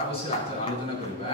ता विषय आलोचना करबा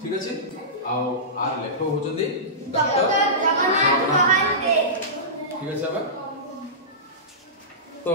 ठीक अच्छे आर लेखक होचंदी डॉक्टर जगन्नाथ महांते ठीक अच्छे अब तो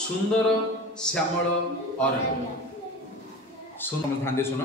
सुंदर श्यामल अरण्य सुन ध्यान दे सुन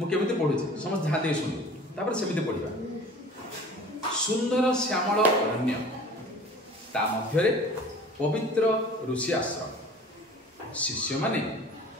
मु केमिति पढुछि समस्त ध्यान दे सुन तापर सेमिति पढिबा सुंदर श्यामल अरण्य ता मध्यरे पवित्र ऋषि आश्रम शिष्य माने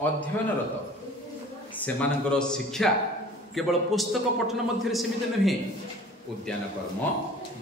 अध्ययनरत सेमानकर शिक्षा केवल पुस्तक पठन मध्य सीमित नुहे उद्यान कर्म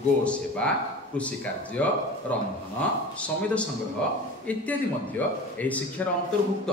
गो सेवा कृषि कार्य रंधन समिध संग्रह इत्यादि मध्य एही शिक्षार अंतर्भुक्त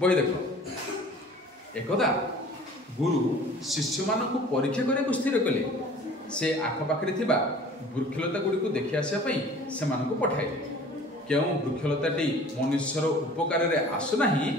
बही देख एकदा गुरु शिष्य मानक परीक्षा करने को स्थिर कले से आखपाखे थिबा वृक्षलता गुड़ी को देखि आसिया पई सेमानक पठाइले केउ वृक्षलताटी मनुष्यर उपकार रे आसुनाही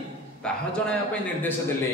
ताहा जणाया पई निर्देश देले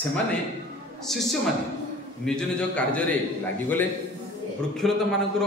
सेमाने शिष्य माने निज निज कार्य रे लागि गले वृक्षलता मानकर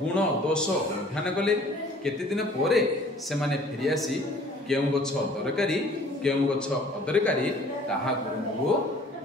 गुण दोष अध्ययन कले केते दिन परे सेमाने फेरि आसी केउ गछ दरकारी केउ गछ अदरकारी ताहा गुरुको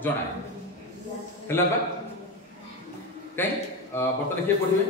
जणाए हला बा कहीं बर्तन किए पढ़े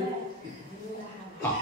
हाँ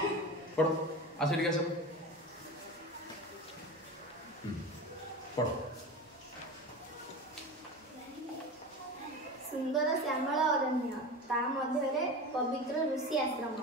पढ़ आस ठीक सब पढ़ सुंदर श्यामल अरण्य ता मध्य पवित्र ऋषि आश्रम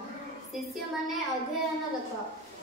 शिष्य माने अध्ययनरत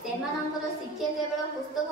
सेमानंकर शिक्षा केवल पुस्तक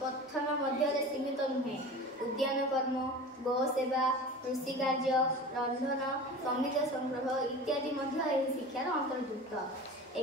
पठन मध्य सीमित नुहे उद्यान कर्म गो सेवा कृषि कार्य रंधन समिध संग्रह इत्यादि मध्य एही शिक्षार अंतर्भुक्त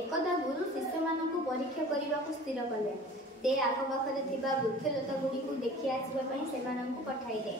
एकदा गुरु शिष्य मानक परीक्षा करने को स्थिर कले ते आखपाखे थिबा वृक्षलता गुड़ी को देखि आसिबा पई सेमानंकु पठाइले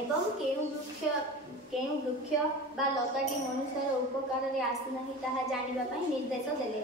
एवं केउ वृक्ष बा लताटी मनुष्यर उपकार रे आसुनाही ताहा जानिबा पई निर्देश देले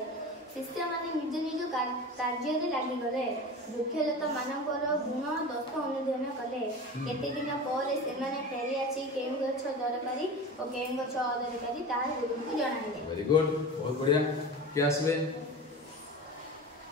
शिष्य माने निज निज कार्य रे लागि गले वृक्षलता मानकर गुण दोष अनुध्ययन कले केते दिन पर सेमाने फेरि आछि केउ गछ दरकारी और केउ गछ अदरकारी ताहा गुरु को जणाइले वेरी गुड बहुत बढ़िया के आसबे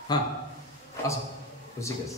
हां आसो ऋषिकेश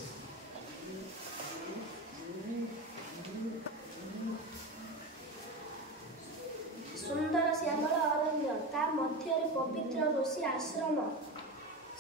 सुंदर श्यामल अरण्य ता मध्य पवित्र ऋषि आश्रम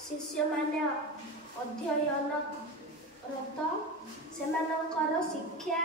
शिष्य माने अध्ययनरत सेमानकर शिक्षा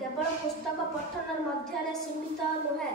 केवल पुस्तक पठन मध्य सीमित नुहे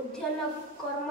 उद्यान कर्म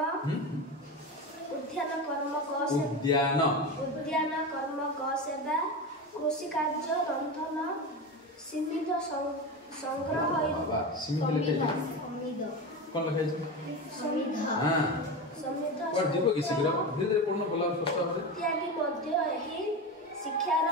ग सेवा कृषि कार्य रंधन सीमित संग्रह कौन लिखा है समिध हां पर जीव की शीघ्र धीरे धीरे पूर्ण बोला प्रस्ताव रे इत्यादि मध्य एही शिक्षार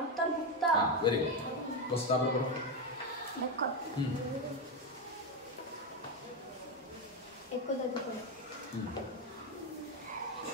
अंतर्भुक्त हां वेरी गुड प्रस्ताव रे देखो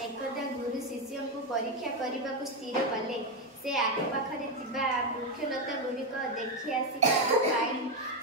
एकदा गुरु शिष्य को परीक्षा करने को स्थिर कले से आखपाखे थिबा वृक्षलता गुड़िक देखि आसिबा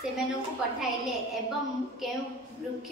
सेमानकु पठाइले एवं केउ वृक्ष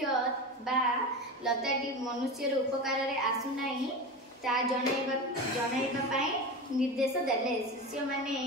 बा लताटी मनुष्यर उपकार रे आसुनाही ता जणाइबा पई निर्देश देले शिष्य माने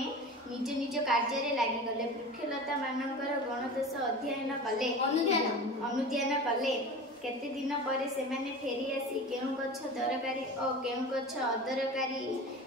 निज निज कार्य रे लागि गले वृक्षलता मानकर गणदोष अध्ययन कले अनुध्यान कले केते दिन पर सेमाने फेरि आसी केउ गछ दरकारी और केउ गछ अदरकारी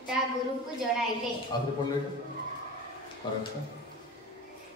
ता गुरु को जणाइले आधे पढले करेक्ट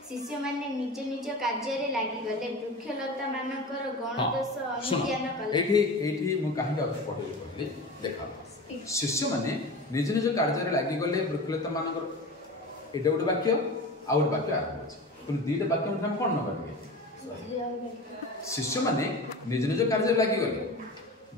शिष्य माने निज निज कार्य रे लागि गले वृक्षलता मानकर गणदोष अनुध्यान कले एठी मु काहे का पढले पढले देखा शिष्य माने निज निज कार्य रे लागि गले वृक्षलता मानकर एटा उड वाक्य आउट वाक्य आरंभ अछि तुम दीटा वाक्य हम कोन न बाके शिष्य माने निज निज कार्य लागि गले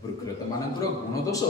वृक्षलता मानकर गुण दोष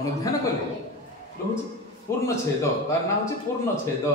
अनुध्यान कले रहउछि पूर्ण छेद तार नाम होछि पूर्ण छेद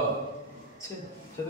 छेद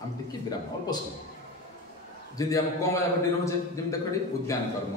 हम टिके विराम अल्प समय जिंदी हम कम आबडी रहउछि जिम देखडी उद्यान कर्म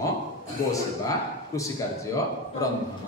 गो सेवा कृषि कार्य रंधन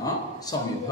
समिध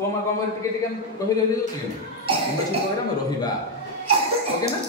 कम टिके टिके कहि रहली जोछि हम छि प्रोग्राम रहिबा ओके ना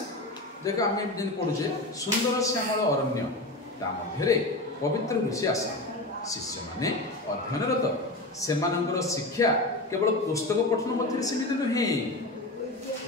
देखो हम जिन पढुछे सुंदर श्यामल अरण्य ता मध्यरे पवित्र ऋषि आश्रम शिष्य माने अध्ययनरत सेमानंकर शिक्षा केवल पुस्तक पठन मध्य सीमित नुहे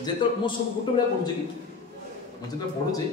जे तो मो सब गोटे बेला पढ़ुचे कि मुझे तो पढ़ुचे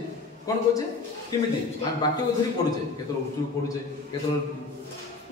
कौन कहे केमिति आम बाक्य धरी पढ़ुचे केतल उच्च पढ़ुचे केतल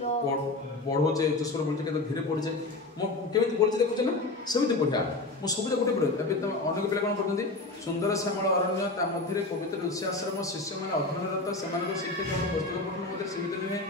पढ़ुचे उच्चस्वर पढ़ुचे केतल धीरे पढ़ुचे मो केमिति पढ़ुचे देखुचे ना सेमिति पढ़िया मो सब गोटे पढ़े तबे तुम अनेक पिला कौन पढ़ुते सुंदर श्यामल अरण्य ता मध्य पवित्र ऋषि आश्रम शिष्य माने अध्ययनरत सेमानक शिक्षा केवल पुस्तक पठन मध्य सीमित नुहे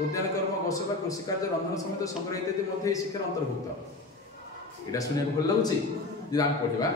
उद्यान कर्म गोसेवा कृषि कार्य रंधन समेत संग्रह इत्यादि मध्य शिक्षार अंतर्भुक्त यहाँ शुणा भल लगुच जो आम पढ़ा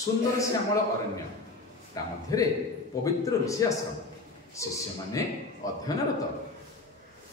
सुंदर श्यामल अरण्य ता मध्य पवित्र ऋषि आश्रम शिष्य माने अध्ययनरत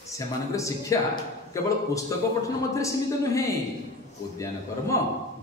सेमानकर शिक्षा केवल पुस्तक पठन मध्य सीमित नुहे उद्यान कर्म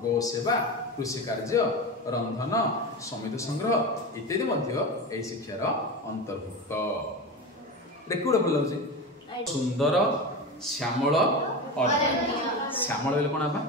गोसेवा कृषि कार्य रंधन समिति संग्रह इत्यादि मध्य यही शिक्षार अंतर्भुक्त देखो भल लगुच सुंदर श्यामल अरण्य श्यामल बोले कौन आपा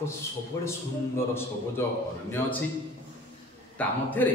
तो सब सुंदर सबुज अरण्य अच्छी ता मध्य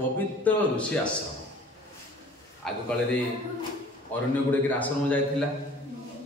पवित्र ऋषि आश्रम आग काल अरण्य गुड़े आश्रम जाइला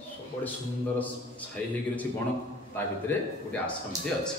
सब सुंदर छाई होगी बण ता भितर गोटे आश्रम टे अच्छे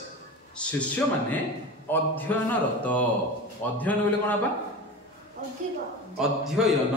शिष्य माने अध्ययनरत अध्ययन बोले कौन आपा अध्ययन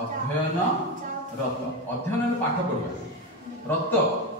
अध्ययन रत अध्ययन पाठ पढ़ा रत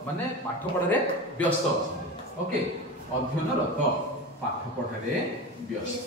माने पाठ पढ़ारे व्यस्त अच्छे ओके अध्ययन रत पाठ पढ़ारे व्यस्त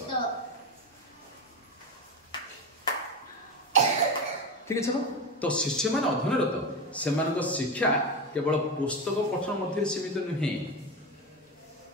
ठीक है तो शिष्य माने अध्ययन रत सेमानक शिक्षा केवल पुस्तक पठन मध्य सीमित नुहे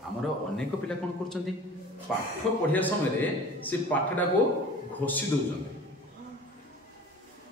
आमर अनेक पिला कौन कर पाठ पढ़िया समय से पाठटा को घोषी दौरान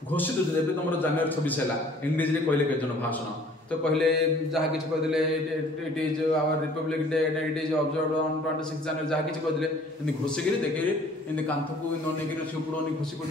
घोषी दौर तुम जनवरी 26 है इंग्रेजी में कहले केत भाषण तो कहले जहाँ किसी कहते it is our republic day it is observed on 26 January जहाँ किसी कहते घोषिक देखिए इनके कांथ को ननेक छुपड़ घोषी कर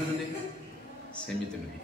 सेमिति नुहे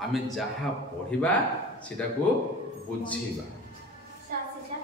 आम जहाँ पढ़ा सीटा को बुझा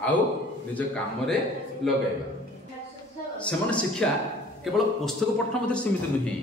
आउ निज काम लगेगा से शिक्षा केवल पुस्तक पठन मध्य सीमित नुहे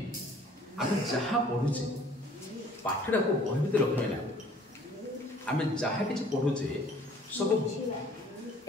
आम जहाँ पढ़ुचे पाठटा को बही भर रखे ना आम जहाँ कि पढ़ुचे सब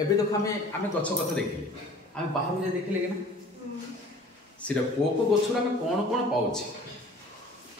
एवं देख आम गछ कथा देखिले आम बाहर जाए देखिले कि ना सीटा को गचर आम कौन कौन पाचे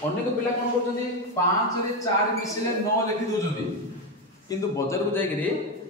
अनेक पिला कौन कर 5 रे 4 मिसले 9 लिखि दौरान किंतु बजार को जाकि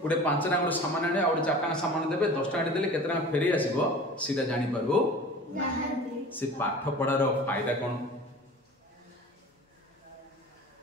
गोटे 5 टाँग सामान आने और 4 टाँग सामान देवे 10 टाँग देले केते टाँग फेरी आसीबो सीटा जानि पारबो से पाठ पढ़ार फायदा कौन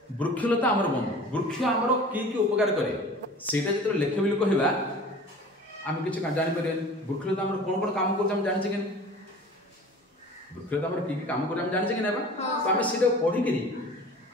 वृक्षलता आमर बंधु वृक्ष आमर कि उपकार करे सेटा जो लेखे बोली कहवा आम कि जापर वृक्षलता आम कौन कौन काम कर जाने कि वृक्षलता आम कि काम कर जाने कि ना तो आम से पढ़ी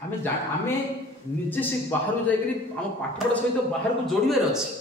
आम निजे से बाहर जाकि आम पाठपढ़ा सहित बाहर को जोड़बार अच्छे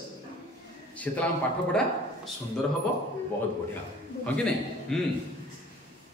से आम पाठपढ़ा सुंदर हम बहुत बढ़िया हाँ कि नहीं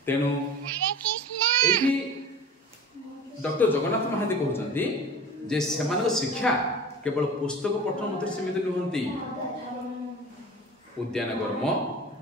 तेणु ये डॉक्टर जगन्नाथ महांती कहते जे सेमानक शिक्षा केवल पुस्तक पठन मध्य सीमित नुहति उद्यान कर्म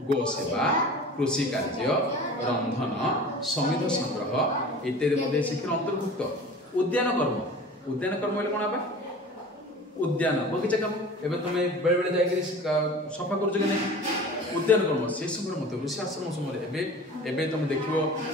गोसेवा कृषि कार्य रंधन समिध संग्रह इत्यादि मध्य शिक्षार अंतर्भुक्त उद्यान कर्म बोले कौन आपा उद्यान बगीचा काम एवं तुम बेले बेले जाकि सफा कर उद्यान कर्म से समय मत ऋषि आश्रम समय एवं तुम देख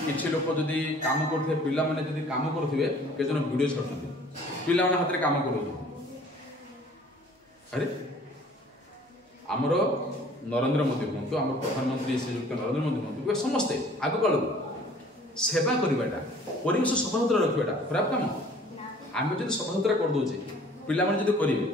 कि लोक जदि कम करुवे पिला माने कम करुवे केजन वीडियो छाड़ते पिला हाथ में कम कर अरे आमर नरेंद्र मोदी हूँ आम प्रधानमंत्री श्रीजुक्त नरेंद्र मोदी हूँ समस्ते आग काल सेवा करवाटा परिवेश सफासुतरा रखा खराब काम आम जो सफासुतरा करदे पिला जो करेंगे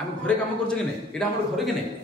आम घरे कम कर यहाँ घर कि नहीं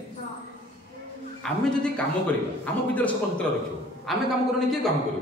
आम जदि कम कर आम विद्यालय सफासुतरा रख आम कम कर किए कम कर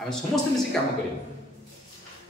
आम समस्त मिसिक कम कर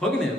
हाँ कि नहीं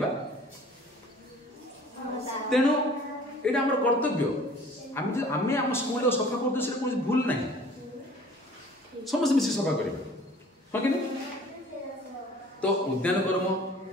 तेणु यहाँ आम कर्तव्य आम आम स्कूल सफा कर कौन भूल ना समस्त मिसिक सफा कर हाँ कि नहीं तो उद्यान कर्म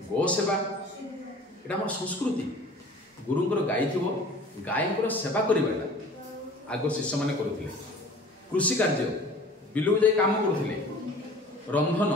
गो सेवा यहाँ आम संस्कृति गुरुंर गाई थी गायकर सेवा करवाटा आग शिष्य मैंने करुले कृषि कार्य बिलू जाई काम करुथिले रंधन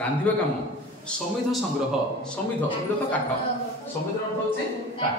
रांधिबा काम समिध संग्रह समिध समिध तो काठ समिध अर्थ होचे काठ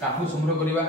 काठ संग्रह करवा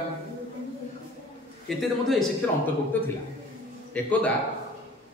एते मध्य ए शिक्षार अंतर्भुक्त थिला एकदा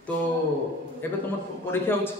तो एबे तुम परीक्षा होछ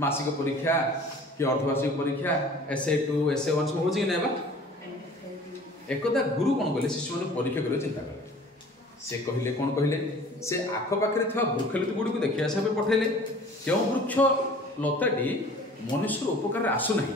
मासिक परीक्षा कि अर्धवार्षिक परीक्षा SA2 SA1 सब होछि कि नै बा एकदा गुरु कोन कहले शिशु मन परीक्षा करे चिंता करे से कहले कोन कहले से आख पाखरे था वृक्षलता गुडी को देखिया सब पठेले केउ वृक्ष लताटी मनुष्य उपकार आसु नहीं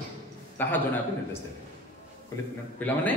ताहा जणा पे निर्देश देले कहले पिला माने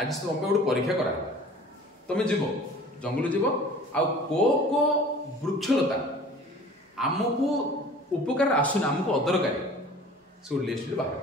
आज तो अपे गुडी परीक्षा करा तमे जीवो जंगल जीवो आ को वृक्षलता आमको उपकार आसु ना आमको अदरकारी सो लिस्ट बाहर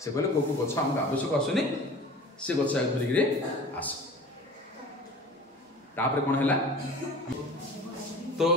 से कहले को गछ हमको आवश्यक आसुनी से गछ धरिक रे आस तापर कोन हैला तो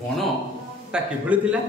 बण ता किभଳି थिला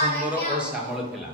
सुंदर और श्यामल थिला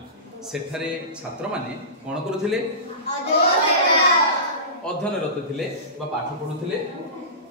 सेठारे छात्र माने कोन करूथिले अध्ययनरत थिले बा पाठ पढुथिले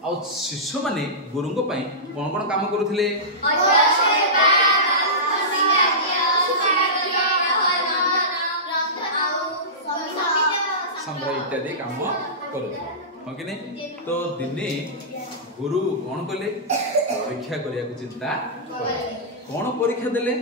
आ शिष्य माने गुरुंग पई कोन कोन काम करूथिले संग्रह इत्यादि काम करूथिले हां कि नहीं तो दिने गुरु कोन कले परीक्षा करिया को चिंता करे कोन परीक्षा देले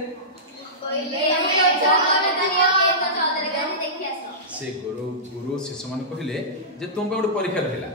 से गुरु शिष्य मान कहले जे तुम गोटे परीक्षा रहिला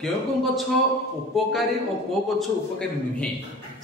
केउ गछ उपकारी और को गछ उपकारी नुहे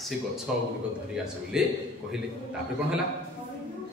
से गछ गुडी धरि आस बोले कहले तापर कोन हला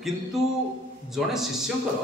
किंतु जने शिष्यकर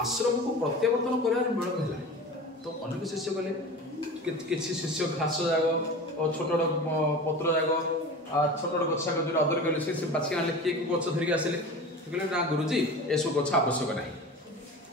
आश्रम को प्रत्यावर्तन करार बेल कहला तो अनेक शिष्य गले किसी शिष्य घास जाग और छोट पत्र जाग छोट गछ जो आदर कले से बाछी आनले के गछ धरिक आसिले कहले ना गुरुजी एसो गछ आवश्यक नहीं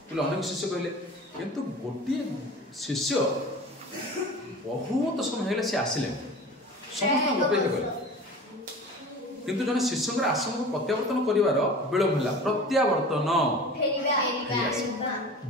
बोले अनेक शिष्य कहले किंतु गोटे शिष्य बहुत समय है आसिले समस्त अपेक्षा कले किंतु जने शिष्य आश्रम को प्रत्यावर्तन करिवार विलंब होला प्रत्यावर्तन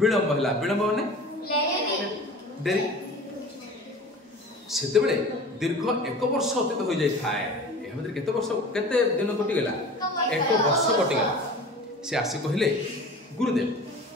विलंब होला विलंब माने डेरी सेते बेले दीर्घ 1 वर्ष अतीत हो जाय थाए ए मतलब केते वर्ष केते दिन कटि गेला 1 वर्ष कटि गेला से आसी कहले गुरुदेव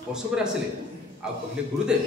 वर्ष पर आसिले आ कहले गुरुदेव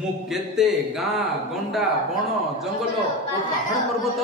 मु केते गां गंडा बण जंगल और पहाड़ पर्वत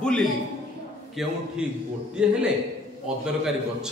बुलिली केउठी गोटिए हेले अदरकारी गछ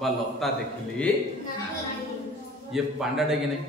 बा लता देखिली ये पांडा डे कि नहीं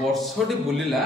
वर्षटी बुलिला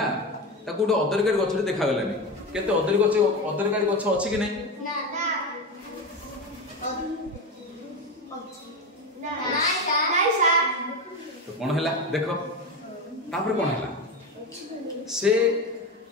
ता गोटे अदरकारी गछटी देखा गलानी केते अदरकारी गछ अछि कि नहीं तो कोन हला देखो तापर कोन हला से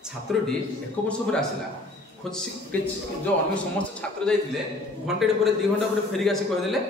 छात्रटी 1 वर्ष पर आसिला जो अन्य समस्त छात्र जाइए घंटे पर 2 घंटा पर फेरिक आसी कहदेले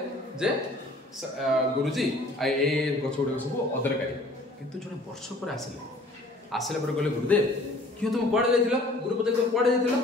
जे गुरुजी ए गछ गुड़ सब अदरकारी किंतु जो वर्ष पर आसिले पर कहले गुरुदेव क्यों तुम कड़े जाइल गुरु पचार तुम कड़े जाइल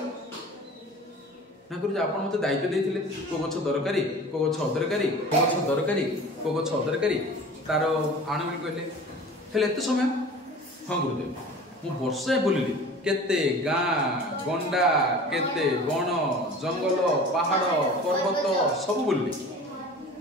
ना गुरुजी आप मत दायित्व देते को गछ दरकारी को गछ अदरकारी को गछ दरकारी को गछ अदरकारी तार आणमी कहले हेले एत समय हाँ गुरुदेव मु वर्ष बुलिली केते गां गंडा केते बण जंगल पहाड़ पर्वत सब बुलिली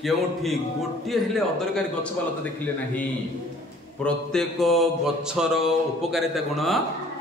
केउठी गोटिए हेले अदरकारी गछ बालता देखिले नहीं प्रत्येक गछर उपकारिता गुण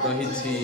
रही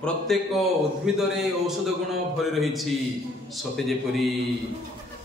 प्रत्येक उद्भिद औषध गुण भरी रही सते जेपरी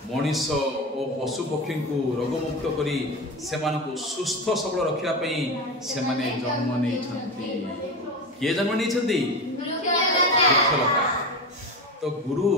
मनीष और पशु पक्षी को रोगमुक्त करी सेमानकु सुस्थ सबल रखिया पई सेमाने जन्म नहीं किए जन्म नहीं वृक्षलता तो गुरु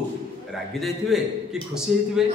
रागी जाइथिबे कि खुशी होइथिबे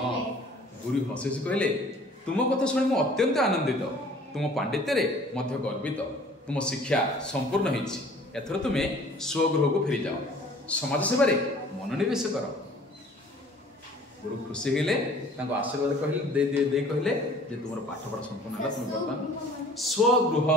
हाँ गुरु हसी हसी कहले तुम कथा शुणी मु अत्यंत आनंदित तुम पांडित्य मध्य गर्वित तुम शिक्षा संपूर्ण होइछि एथर तुमे स्वगृह को फेरी जाओ समाज सेवा मनोनिवेश कर गुरु खुशी हेले आशीर्वाद कहले दे कहले जे तुम पाठ पढ़ा संपूर्ण है तुम बर्तमान स्वगृह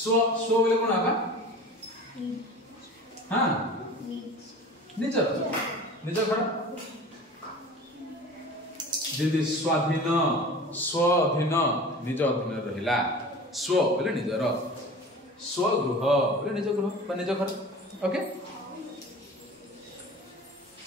स्व बोले कौन आगा हाँ निजर घर दीदी स्वाधीन स्वाधीन निज अधीन रहिला स्व बोले निजर स्वगृह बोले निज गृह बा निज घर ओके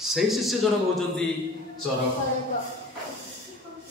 सही शिष्य जनक होचंती चरक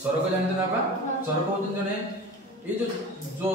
चरक जानते ना बा चरक होचंती जने ये जो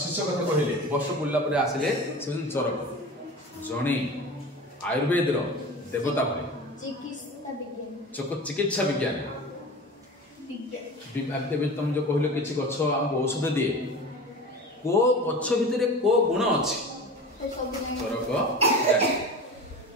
शिष्य कथा कहले वर्ष पुल्ला पर आसिले से चरक जने आयुर्वेद रो देवता भले चिकित्सा विज्ञान तुम जो कहल कि गछ आमको औषध दिए को गछ भितर को गुण अच्छी चरक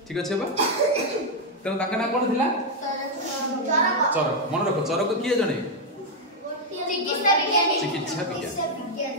ठीक अच्छे बा तेणु तांका ना कौन थिला चरक मन रख चरक किए जने चिकित्सा विज्ञान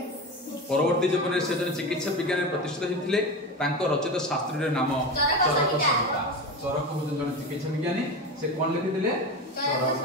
परवर्ती जीवन से जने चिकित्सा विज्ञान प्रतिष्ठित होते तांको रचित शास्त्री नाम चरक संहिता चरक होते जने चिकित्सा विज्ञानी से कौन लिखिथिले चरक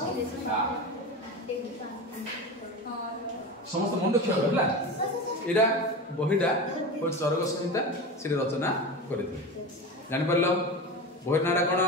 संहिता समस्त मन रखिया होला एटा बहिटा ओ चरक संहिता से रचना करथिले जानि परलो बहि नाडा कोन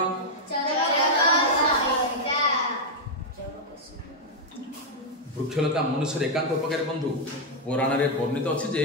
वृक्षलता मनुष्य एकांत उपकारी बंधु पुराण रे वर्णित अछि जे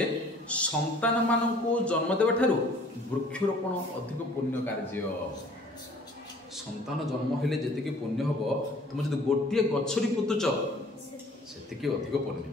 संतान मानकु जन्म देबा ठारू वृक्षरोपण अधिक पुण्य कार्य संतान जन्म हेले जेतिकी पुण्य हबो तुम जदि गोटिए गछरी पुतुच सेतिकी अधिक पुण्य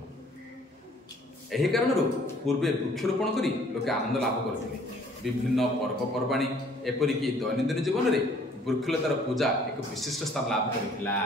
एही कारणरू पूर्वे वृक्षरोपण करी लोके आनंद लाभ करथिले विभिन्न पर्वपर्वाणी एपरिकी दैनंदिन जीवन रे वृक्षलतार पूजा एक विशिष्ट स्थान लाभ करथिला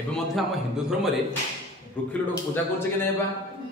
एबे मध्य हम हिंदू धर्म रे वृक्षलता पूजा करछे कि नै बा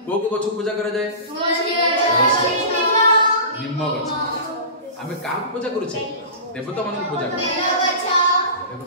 को गछ पूजा करा जाय निम्म गछ आमे का पूजा करूछे देवता मन पूजा करू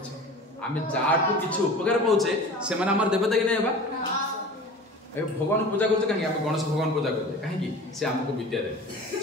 आमे जाटू किछु उपकार पाउछे से माने हमर देवता कि नै बा ए भगवान पूजा करछे काहे आमे गणेश भगवान पूजा करछे काहे कि से हमको विद्या दे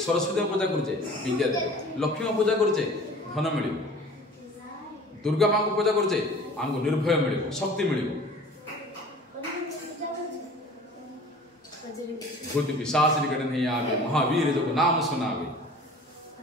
सरस्वती पूजा करछे विद्या दे लक्ष्मी पूजा करछे धन मिलिबो दुर्गा मां को पूजा करछे हमको निर्भय मिलिबो शक्ति मिलिबो भूत पिशाच निकट नहीं आवे महावीर जो नाम सुनावे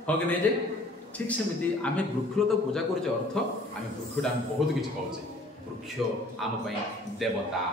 हो कि नहीं जे ठीक सेमिति आमे वृक्षलता पूजा करछे अर्थ आमे वृक्षटा हम बहुत किछि पाउछे वृक्ष आम पई देवता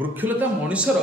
वृक्षलता मनुष्यर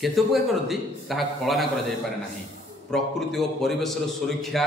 केते उपकार करती ताहा कल्पना करा जाय पारे नाही प्रकृति और परिवेशर सुरक्षा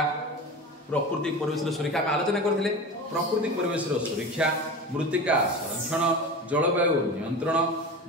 प्रकृति परिवेशर सुरक्षा आम आलोचना करथिले प्रकृति परिवेशर सुरक्षा मृत्तिका संरक्षण जलवायु नियंत्रण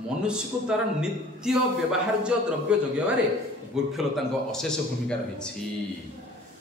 मनुष्य को तार नित्य व्यवहार्य द्रव्य जगेबारे वृक्षलता अशेष भूमिका रही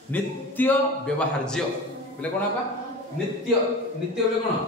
नित्य व्यवहार्य बोले कौन आपा नित्य नित्य बोले कौन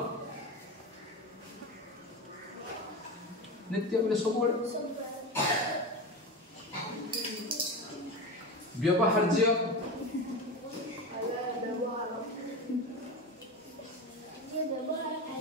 नित्य बोले सब व्यवहार्य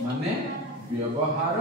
माने व्यवहार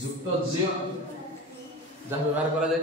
युक्त ज्य जहाँ व्यवहार करा जाए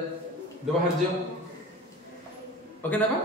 व्यवहार्य ओके ना बा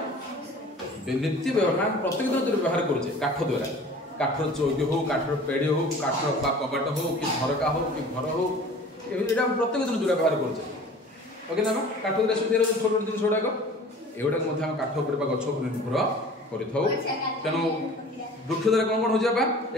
नित्य व्यवहार प्रत्येक दिन जो व्यवहार करुचे काठ द्वारा काठर चौकी हो काठर पेड़ी हो काठर कबाट हो कि झरका हो कि घर हो यहाँ प्रत्येक दिन जो व्यवहार करुचे ओके ना बा काठ द्वारा सुविधा छोट छोट जिन गुड़ाक एगुड़ा काठ उपर गछ निर्भर कर तेणु वृक्ष द्वारा कौन कौन हो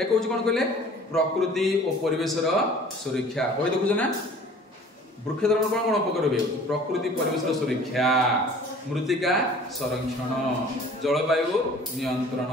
एक हूँ कौन कहले प्रकृति और परिवेशर सुरक्षा कही देखुच ना वृक्ष द्वारा कौन कौन उपकार हुए प्रकृति परिवेशर सुरक्षा मृत्तिका संरक्षण जलवायु नियंत्रण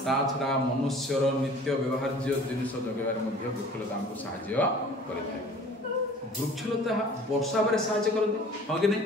ता छड़ा मनुष्यर नित्य व्यवहार्य जिनिस जगेबार वृक्षलता आमको साहाय्य करें वृक्षलता वर्षा बारे साहाय्य करते हाँ कि नहीं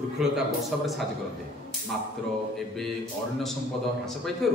वृक्षलता वर्षा बारे साहाय्य करते मात्र एबे अरण्य संपद ह्रास पाई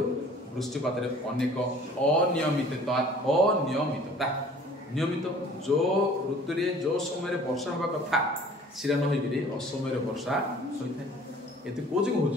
वृष्टिपात अनेक अनियमितता नियमित जो ऋतु जो समय वर्षा हवा कथा सीरा न होगी असमय वर्षा होता है ये कौ जो हूँ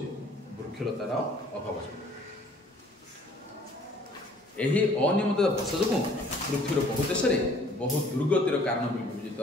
वृक्षलतार अभाव यही अनियमितता वर्षा जो पृथ्वीर बहु देश में बहुत दुर्गतिर कारण विवेचित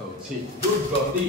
होछि दुर्गति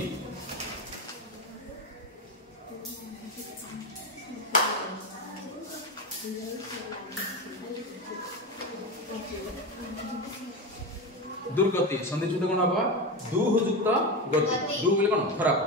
दुर्गति संधि युक्त कौन हवा दुहुयुक्त गति दु बोले कौन खराब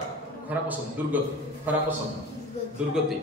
खराब शब्द दुर्गति खराब शब्द दुर्गति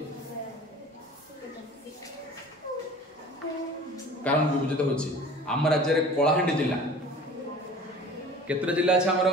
कारण विभजित होछि आम राज्य रे कलाहांडी जिला केतरे जिला अछि हमर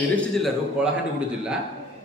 30 जिल्ला रो कलाहांडी गुडी जिला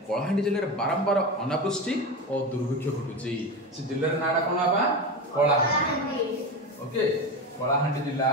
कलाहांडी जिल्ला रे बारंबार अनावृष्टि और दुर्भिक्ष घटुछि से जिल्ला रे नाडा कोन आबा कलाहांडी ओके कलाहांडी जिला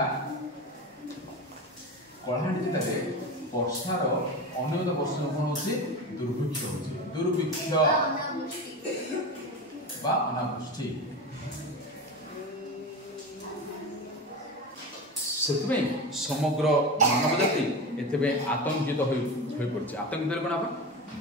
रे वर्षार अनियमित वर्षा कोन होछि दुर्भिक्ष होछि दुर्भिक्ष बा अनावृष्टि सेतबे समग्र मानव जाति एतबे आतंकित होई पड़छि आतंकित कोन आबा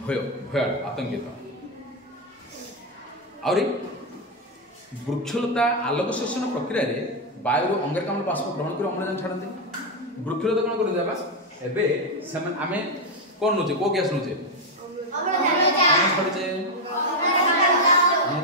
भय भय आतंकित आउरी वृक्षलता आलोक शोषण प्रक्रिया रे वायु अंगारकाम्ल बाष्प ग्रहण कर अम्लजान छाड़ते वृक्षलता कोन कर जाबा एबे समान आमे कोन नोचे को गैस नोचे अम्लजान छाड़चे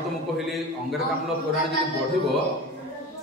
तुम कहले अंगारकाम्ल परिमाण जदि बढ़िबो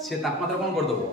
से तापमात्रा कोन कर दबो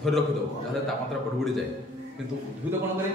धरि रखि दबो जहा तापमात्रा बढ़ बढ़ी जाए किंतु उद्भिद कोन करे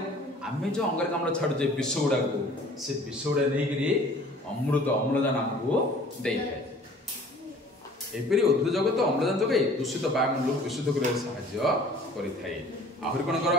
आमे जो अंगारकाम्ल छाड़ुचे विष गुडा को से विष गुडा नै करी अमृत अम्लजान हमको देई थाए एपरी उद्भिद जगत अम्लजान जगै दूषित वायुमंडल विशुद्ध करने साहाय्य करिथाए आहुरी कोन कर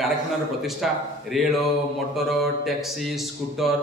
कारखानार प्रतिष्ठा rail motor taxi scooter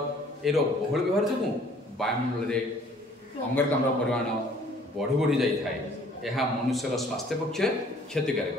arrow बहुल व्यवहार जो वायुमंडल रे अंगारकाम्ल परिमाण बढ़ी बढ़ी जाई थाए यह मनुष्यर स्वास्थ्य पक्ष क्षतिकारक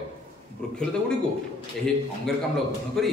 वृक्षलता गुड़ी को यही अंगारकाम्ल ग्रहण कर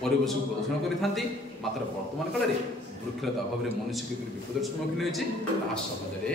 परिवेश को प्रदूषण करथांती मात्र वर्तमान काल में वृक्षलता अभाव में मनुष्य किपरि विपदर सम्मुखीन होइछि ताहा सहजरे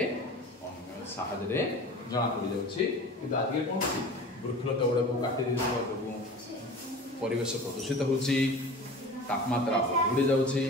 जना पड़ जाउछि किंतु आगे कोन वृक्षलता गुड़ा को काटि देबा जो परिवेश प्रदूषित होछि तापमात्रा बढ़ी जाउछि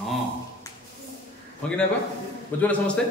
हां कि ना बुझले समस्ते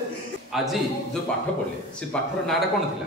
आज जो पाठ पढ़ले से पाठर नाडा कोन थिला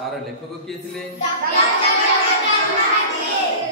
तार लेखक किए थिले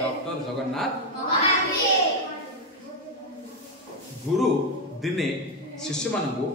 डॉक्टर जगन्नाथ गुरु दिने शिष्य मानू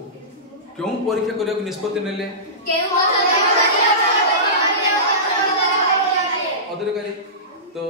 क्यों परीक्षा करने को निष्पत्ति नेले अदरकारी तो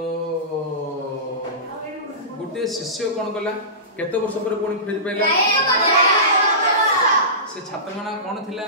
गोटे शिष्य कौन कला केते वर्ष पर कोन फेज पाइला से छात्र माना कोन थिला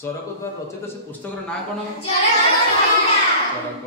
चरक द्वारा रचित से पुस्तक ना कोन चरक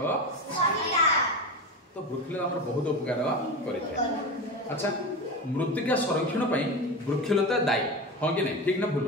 तो वृक्षलता हमर बहुत उपकार करिथे अच्छा मृत्तिका संरक्षण पई वृक्षलता दायी हां कि नहीं ठीक ना भूल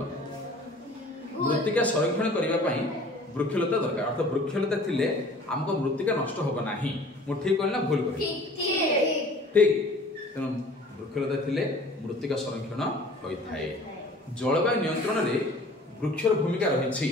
मृत्तिका संरक्षण करबा पई वृक्षलता दरकार अर्थ वृक्षलता थिले हमको मृत्तिका नष्ट होबा नाही मु ठीक कहली ना भूल कहली ठीक तेणु वृक्षलता थिले मृत्तिका संरक्षण होई थाए जलवायु नियंत्रण रे वृक्षर भूमिका रही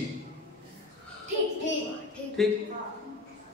ठीक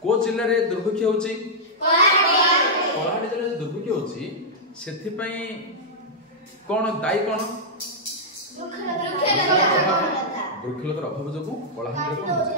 को जिल्ला रे दुर्भिक्ष होची कलाहांडी जिल्ला रे दुर्भिक्ष होची सेथि पई कोन दायी कोन वृक्षलतार अभाव जो कलाहांडी रे कोन होची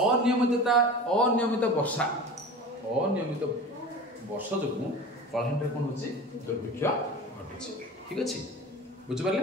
अनियमित वर्षा जो कलाहांडी रे कोन होची दुर्भिक्ष घटुची ठीक अछि बुझि पारले।